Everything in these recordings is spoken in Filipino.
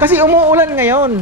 Kasi umuulan ngayon.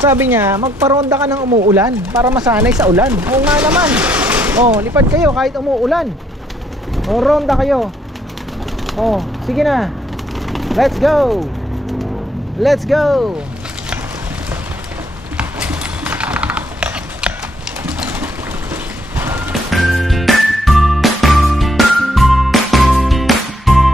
Sabi niya, magparonda ka ng umuulan para masanay sa ulan. Oo nga naman. Oh, lipad kayo kahit umuulan. Oh, ronda kayo. Oh, sige na. Let's go. Let's go.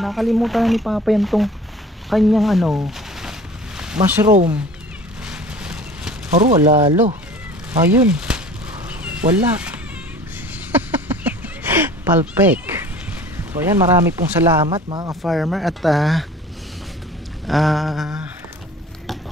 Nakalimutan ni Papa yan tong kanyang mushroom. Aro, lalo. Ayun. Wala. Palpek. So ayan, marami pong salamat mga farmer. At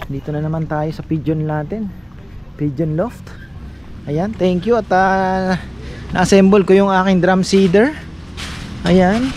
dito na naman tayo sa pigeon natin, pigeon loft. Ayan, thank you. At na-assemble ko yung aking drum seeder. Ayan.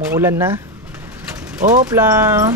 Umuulan na. Opla.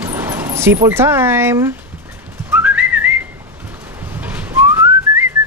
Sipol time.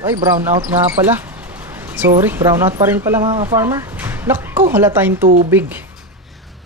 Ay, brown out nga pala. Sorry, brown out pa rin pala mga farmer. Naku, wala tayong tubig.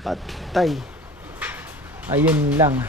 Patay. Ayun lang.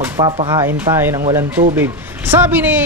Magpapakain tayo ng walang tubig. Sabi ni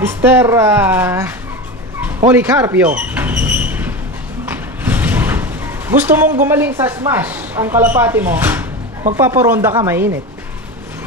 Mr. Policarpio, gusto mong gumaling sa smash ang kalapati mo, magpaparonda ka, mainit.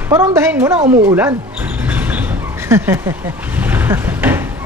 Parondahin mo na umuulan.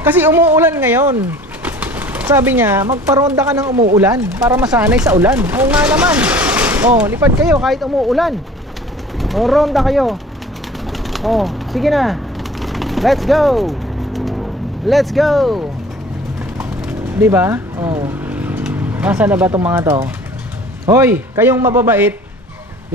Kasi umuulan ngayon. Sabi niya, magparonda ka ng umuulan para masanay sa ulan. Oo nga naman. Oh, lipad kayo kahit umuulan. Oh, ronda kayo. Oh, sige na. Let's go. Let's go. Di ba? Oh. Nasaan na ba itong mga to? Hoy, kayong mababait.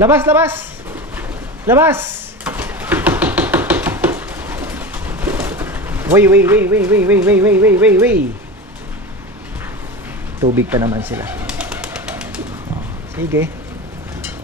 Labas, labas. Labas. Wey. Tubig pa naman sila. Sige.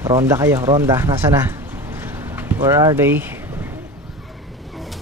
Ronda kayo, ronda. Nasaan na? Where are they?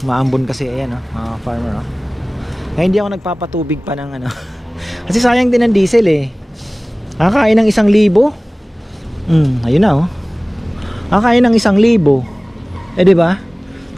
Maambon kasi, ayan mga farmer hindi ako nagpapatubig pa ng kasi sayang din ang diesel Kakain ng 1,000. Ayun na Kakain ng 1,000. Di ba?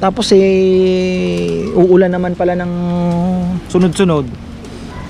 Tapos uulan naman pala ng sunod-sunod.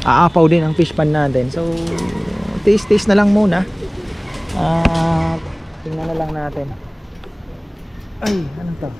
Aapaw din ang fish pan natin. So taste na lang muna. Tingnan na lang natin. Ay, ano to?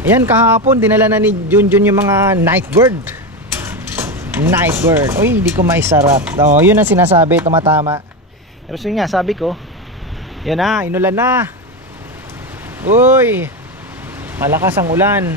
Ayan, kahapon dinala na ni Junjun yung mga nightbird. Uy, hindi ko maisarap. Yun ang sinasabi, tumatama. Pero yun nga, sabi ko, yan na, inulan na. Uy, malakas ang ulan.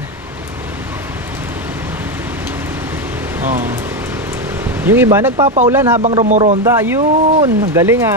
Yung iba nagpapaulan habang rumuronda. Yun, galing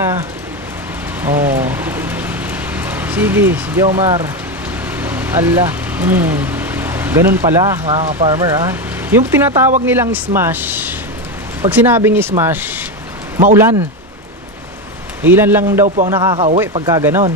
Sige Omar. Allah. Ganun pala mga farmer Yung tinatawag nilang smash, pag sinabing smash, maulan. Ilan lang daw po ang nakakauwi pagka ganon.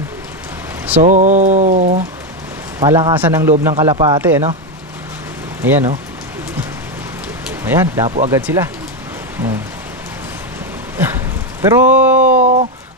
So palakasan ng loob ng kalapate Ayan Ayan, dapo agad sila. Pero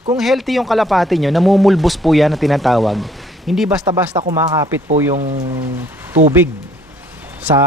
kung healthy yung kalapate nyo, namumulbos po yan na tinatawag. Hindi basta-basta kumakapit po yung tubig sa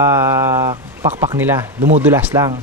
pakpak nila, dumudulas lang.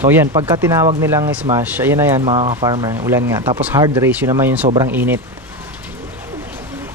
So yan, pagka tinawag nilang smash, ayan na yan mga farmer, ulan nga. Tapos hard race, yun naman yung sobrang init.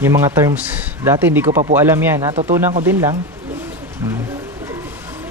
Yung mga terms, dati hindi ko pa po alam yan, natutunan ko din lang.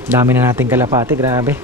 Dami na nating kalapate, grabe.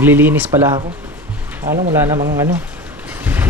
Naglilinis pala ako. Alam, wala namang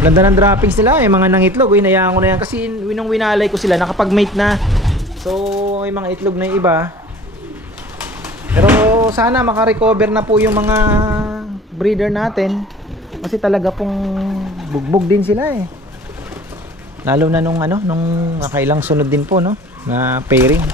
ganda ng droppings nila, mga nangitlog. Inayaan ko na yan kasi winalay ko sila, nakapag-mate na. So yung mga itlog na yung iba. Pero sana makarecover na po yung mga breeder natin. Kasi talaga pong bugbog din sila Lalo na nung nakailang sunod din po na pairing.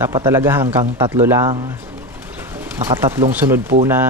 Dapat talaga hanggang 3 lang. Nakatatlong sunod po na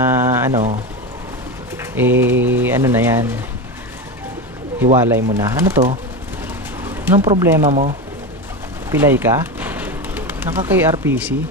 ano na yan. Hiwalay mo na. Ano to? Anong problema mo? Pilay ka? Naka-KRPC?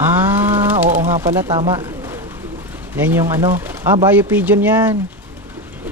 Ah, oo nga pala, tama. Yan yung ano. Ah, bio pigeon yan.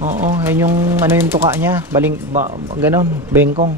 Oo, yan yung ano yung tuka niya. Ganon, bengkong.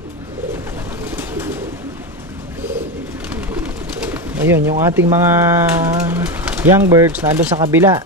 Ayun, yung ating mga young birds nandun sa kabila.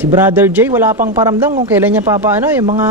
Si Brother Jay wala pang paramdam kung kailan niya papaano yung mga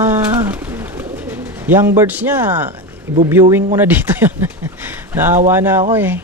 young birds niya. Ibu-viewing ko na dito yun. Naawa na ako eh.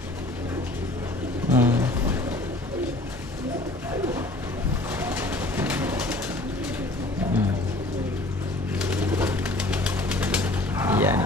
Yan.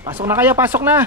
Pasok na kayo, pasok na.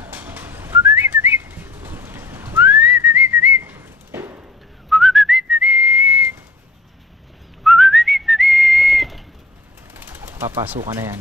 Papasukan na yan.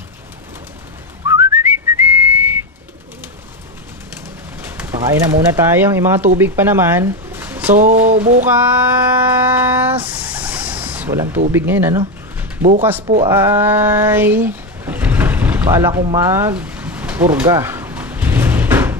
Pakain na muna tayo. Yung mga tubig pa naman. So bukas walang tubig ngayon ano. Bukas po ay bala kong magpurga.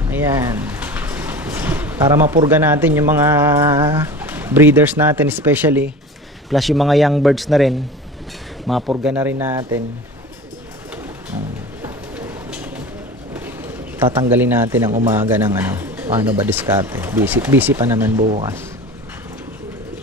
Ayan. Para mapurga natin yung mga breeders natin especially. Plus yung mga young birds na rin. Mapurga na rin natin. Tatanggalin natin ang umaga ng ano. Paano ba diskarte? Busy pa naman bukas.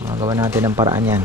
Magawa natin ang paraan yan.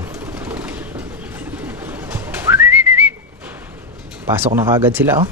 Pasok na kagad sila oh.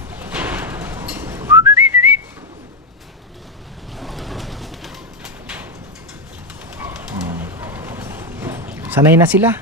Sanay na sila.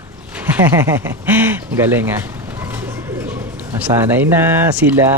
Galing ah. Sanay na sila.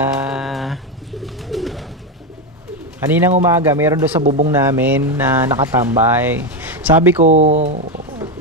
Kaninang umaga, meron doon sa bubong namin na nakatambay. Sabi ko,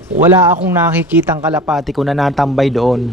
wala akong nakikitang kalapati ko na natambay doon.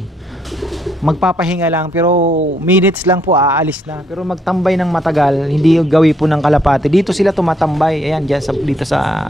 Magpapahinga lang, pero minutes lang po aalis na. Pero magtambay ng matagal, hindi gawi po ng kalapati. Dito sila tumatambay, ayan, dyan dito sa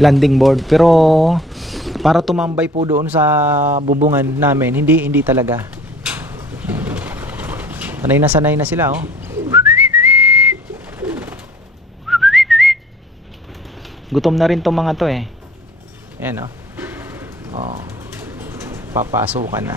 landing board. Pero para tumambay po doon sa bubungan namin, hindi talaga. Sanay na sila oh. Gutom na rin tong mga to eh. Ayan oh. Oh. Papasukan na.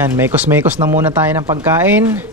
Yan, mekos-mekos na muna tayo ng pagkain.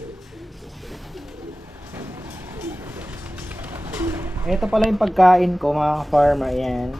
Ito pala yung pagkain ko mga farmer. Ayan.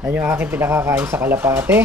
Yan yung aking pinakakain sa kalapate.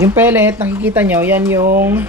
Yung pellet, nakikita nyo, yan yung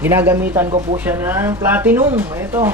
ginagamitan ko po siya ng platinum. Ito,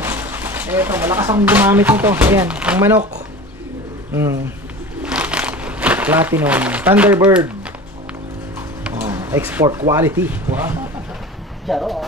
malakas akong gumamit nito. Ayan, ang manok. Platinum, Thunderbird. Oh, export quality. Wow. Charo.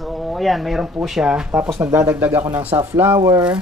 So, ayan, mayroon po siya. Tapos nagdadagdag ako ng safflower.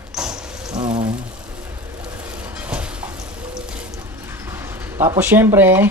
Tapos syempre,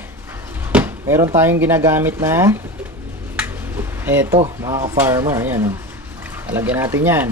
meron tayong ginagamit na eto, mga ka-farmer. Ayan o. Alagyan natin yan.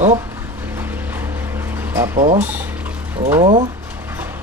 Op. Tapos,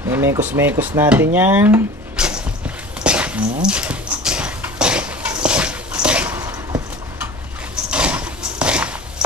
may mekos-mekos natin yan.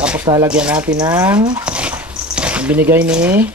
Tapos lalagyan natin ng binigay ni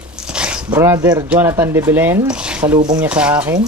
Brother Jonathan de Belen. Salubong niya sa akin.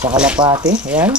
Sa kalapate. Ayan.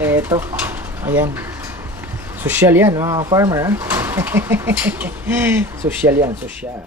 Eto. Ayan. Social yan mga farmer ha? Social yan, social.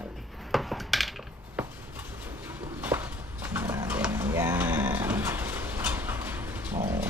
Ayan.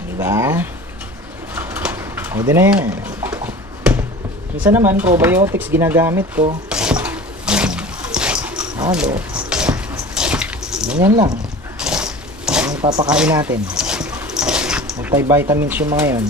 Diba? Pwede na yan. Minsan naman probiotics ginagamit ko. Halo. Ganyan lang. Ang papakain natin. Multivitamins yung mga yun.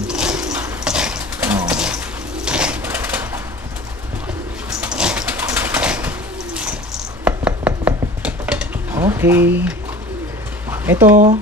Okay. Ito,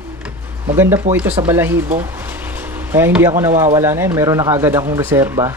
maganda po ito sa balahibo. Kaya hindi ako nawawala na yun. Meron na kaagad akong reserba.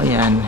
Ayan.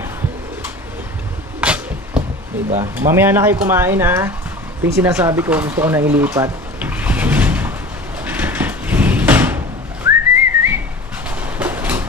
Diba? Mamaya na kayo kumain ha. Ito yung sinasabi ko, gusto ko na ilipat.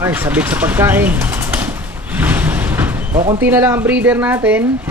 Ay, sabik sa pagkain. O, konti na lang ang breeder natin.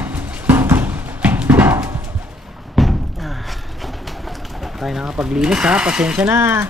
Tayo nakapaglinis ha, pasensya na.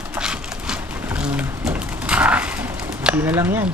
Konti na lang yan.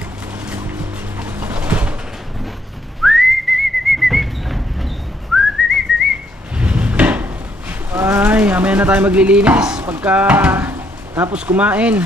Ay, mamaya na tayo maglilinis pagka tapos kumain.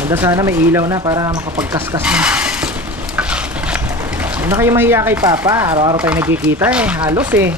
Ganda sana may ilaw na para makapagkaskas na. Huwag na kayo mahiya kay Papa. Araw-araw tayo nagkikita eh. Halos eh.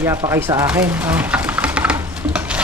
Hiya pa kayo sa akin. Oh.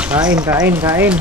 Kain, kain, kain.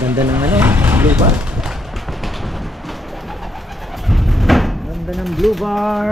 Ganda ng ano, blue bar. Ganda ng blue bar.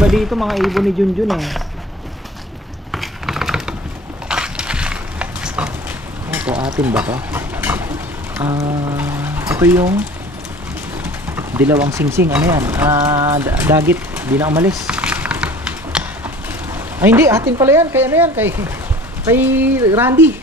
Iba dito mga ibon ni Junjun eh. Ito atin ba to? Ito yung dilawang singsing. Ano yan? Dagit. Di na umalis. Ay hindi, atin pala yan. Kay ano yan? Kay Randy.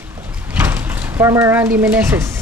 Farmer Randy Meneses.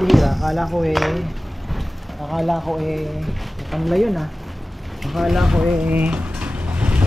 Bihira, akala ko tamla yun ah. Akala ko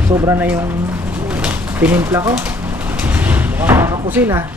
sobra na yung tinimpla ko. Mukhang kakapusin ah.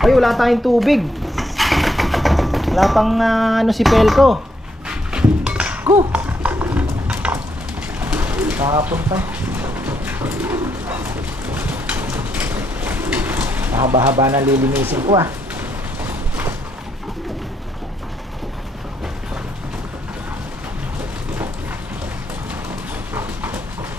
Ay, wala tayong tubig. Wala pang ano si Pelco. Go! Kakapunta. Mahaba-haba na lilinisin ko ah.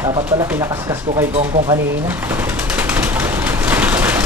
Dapat pala pinakaskas ko kay Gongkong kanina.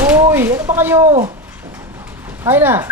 Uy! Ano pa kayo? Hay na!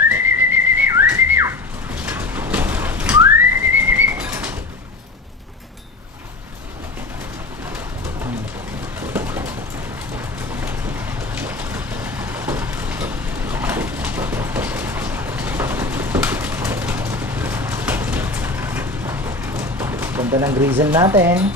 Ganda ng grizzle natin.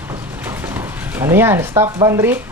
Ano yan? Stuffed Van Riet.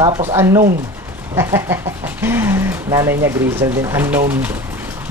Tapos unknown. Nanay niya grizzle din. Unknown.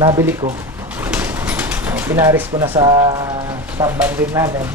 Nabili ko. Pinaris ko na sa Stuffed Van Riet natin.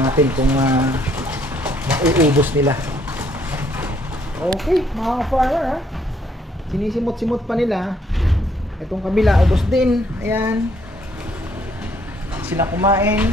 Natin kung mauubos nila. Okay, mga farmer ha. Sinisimot-simot pa nila. Itong kabila, ubos din. Ayan. Sila kumain.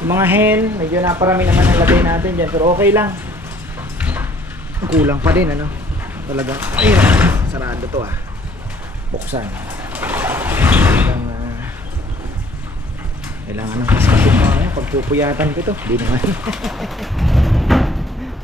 Yung mga hen, medyo naparami naman ang lagay natin dyan. Pero okay lang. Kulang pa din ano. Talaga. Ayun, sarado to ah. Buksan. Kailangan ng kaskasin mo ngayon. Pagpupuyatan ko ito. Hindi naman.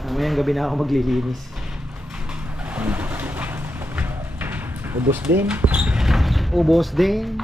Mamayang gabi na ako maglilinis. Ubos din. Ubos din.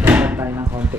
Dapat tayo ng konti.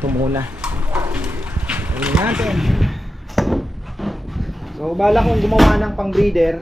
Ito muna. Ayun natin. So bala kong gumawa ng pang breeder,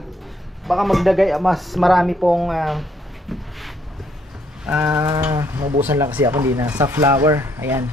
baka magdagay mas marami pong mabusan lang kasi ako, hindi na safflower. Ayan.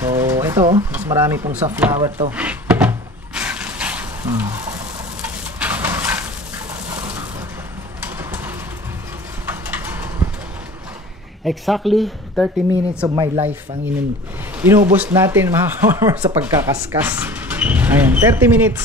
So ito, mas marami pong safflower to. Exactly 30 minutes of my life ang inubos natin mga farmer sa pagkakaskas. Ayan, 30 minutes.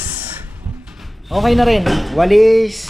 Okay na rin. Walis.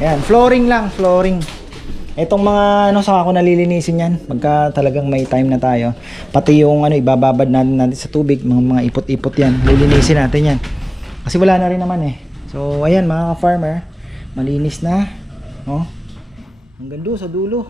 Ayan, flooring lang, flooring. Itong mga ano saka ko nalilinisin yan pagka talagang may time na tayo. Pati yung ano ibababad natin sa tubig, mga ipot-ipot yan. Lilinisin natin yan. Kasi wala na rin naman eh. So ayan mga farmer, malinis na. Oh. Hanggang doon sa dulo.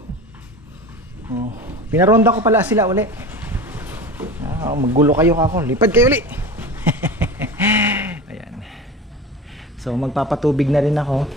Oh. Pinaronda ko pala sila uli. Maggulo kayo kako. Lipad kayo uli. Ayan. So magpapatubig na rin ako.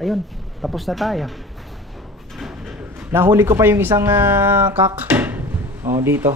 Ayun, tapos na tayo. Nahuli ko pa yung isang kak. Oh, dito.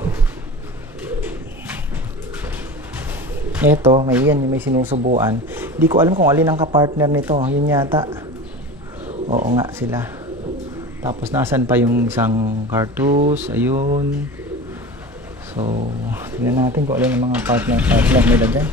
Ito, may sinusubuan. Hindi ko alam kung alin ang kapartner nito. Yun yata. Oo nga sila. Tapos nasan pa yung isang cartouche. Ayun. So, tingnan natin kung alin ang mga partner nila dyan.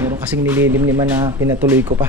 Meron kasing nililimliman na pinatuloy ko pa.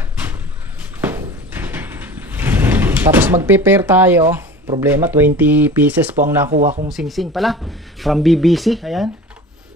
Tapos magpe-pair tayo. Problema, 20 pieces po ang nakuha kong singsing pala. From BBC, ayan.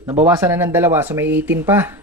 Nabawasan na ng dalawa, so may 18 pa.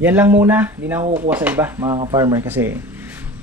Yan lang muna, hindi na ako kukuha sa iba mga farmer kasi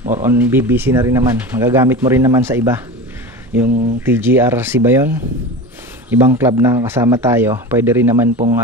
more on BBC na rin naman. Magagamit mo rin naman sa iba. Yung TGRC ba yun? Ibang club na kasama tayo, pwede rin naman pong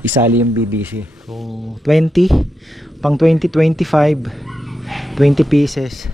isali yung BBC. So 20, pang 20, 25, 20 pieces.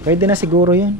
Pwede na siguro yan.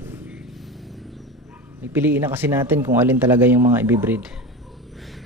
Ipiliin na kasi natin kung alin talaga yung mga ibibreed.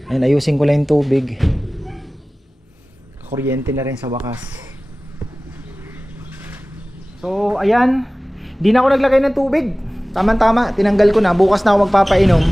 Ayun, ayusin ko lang yung tubig. Kuryente na rin sa wakas. So ayan, di na ako naglagay ng tubig. Tama-tama, tinanggal ko na. Bukas na ako magpapainom.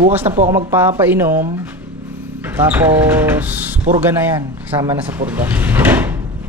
Bukas na po ako magpapainom. Tapos purga na yan. Kasama na sa purga.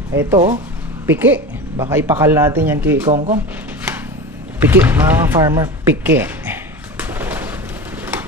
Ito, piki. Baka ipakal natin yan kay Kongkong. Piki, mga farmer, piki.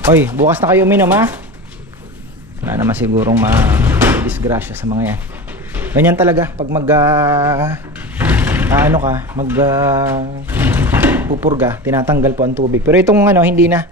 Oy, bukas na kayo uminom ha. Wala naman sigurong ma-disgrasya sa mga yan. Ganyan talaga pag pupurga, tinatanggal po ang tubig. Pero itong ano, hindi na.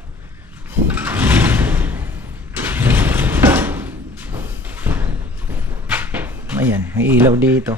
Ayan, may ilaw dito.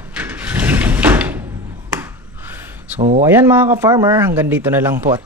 So ayan mga ka-farmer, hanggang dito na lang po at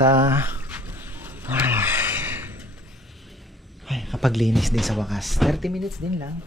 kapag linis din sa wakas. 30 minutes din lang.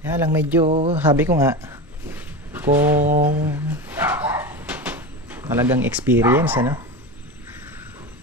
Kaya lang medyo, sabi ko nga, kung talagang experience ano,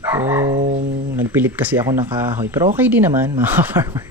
kung nagpilit kasi ako ng kahoy, pero okay din naman mga ka-farmer.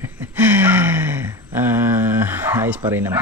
Ayos pa rin naman.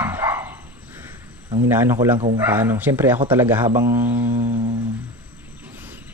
Ang inaano ko lang kung paano. Siyempre ako talaga habang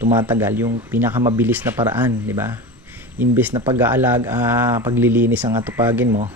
tumatagal, yung pinakamabilis na paraan, di ba? Imbes na pag-aalag, paglilinis ang atupagin mo,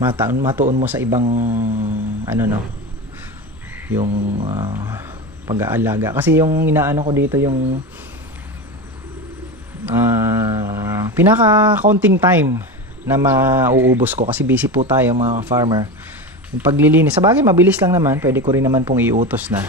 matuon mo sa ibang ano no, yung pag-aalaga. Kasi yung inaano ko dito yung pinaka counting time na mauubos ko kasi busy po tayo mga farmer. Yung paglilinis, sa bagay mabilis lang naman, pwede ko rin naman pong iutos na.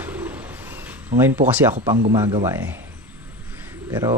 Ngayon po kasi ako pa ang gumagawa eh. Pero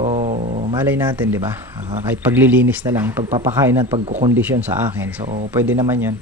malay natin, 'di ba? Kahit paglilinis na lang, pagpapakain at pagkukondisyon sa akin. So pwede naman 'yon.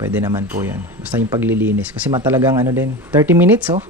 Pwede naman po 'yon. Basta yung paglilinis kasi matalagang ano din, 30 minutes oh.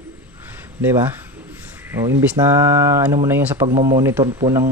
'Di ba? O imbis na ano mo na 'yon sa pagmo-monitor po ng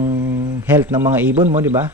health ng mga ibon mo, 'di ba?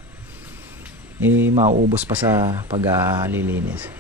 Mauubos pa sa paglilinis.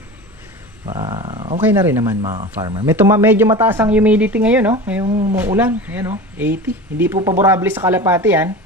Okay na rin naman mga farmer. Medyo mataas ang humidity ngayon, no? Ngayong muulan, ayan, no? 80. Hindi po favorable sa kalapati yan.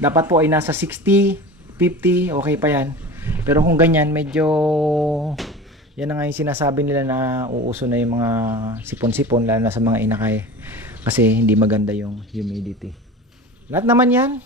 Dapat po ay nasa 60, 50, okay pa yan. Pero kung ganyan, medyo yan na nga yung sinasabi nila na uuso na yung mga sipon-sipon, lalo na sa mga inakay. Kasi hindi maganda yung humidity. Lahat naman yan.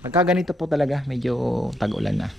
Pagka ganito po talaga, medyo tag-ulan na.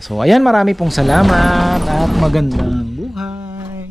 So ayan, marami pong salamat at magandang buhay.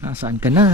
Nasaan ka na?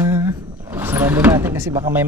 Sarado natin kasi baka may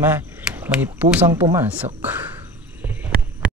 pusang pumasok.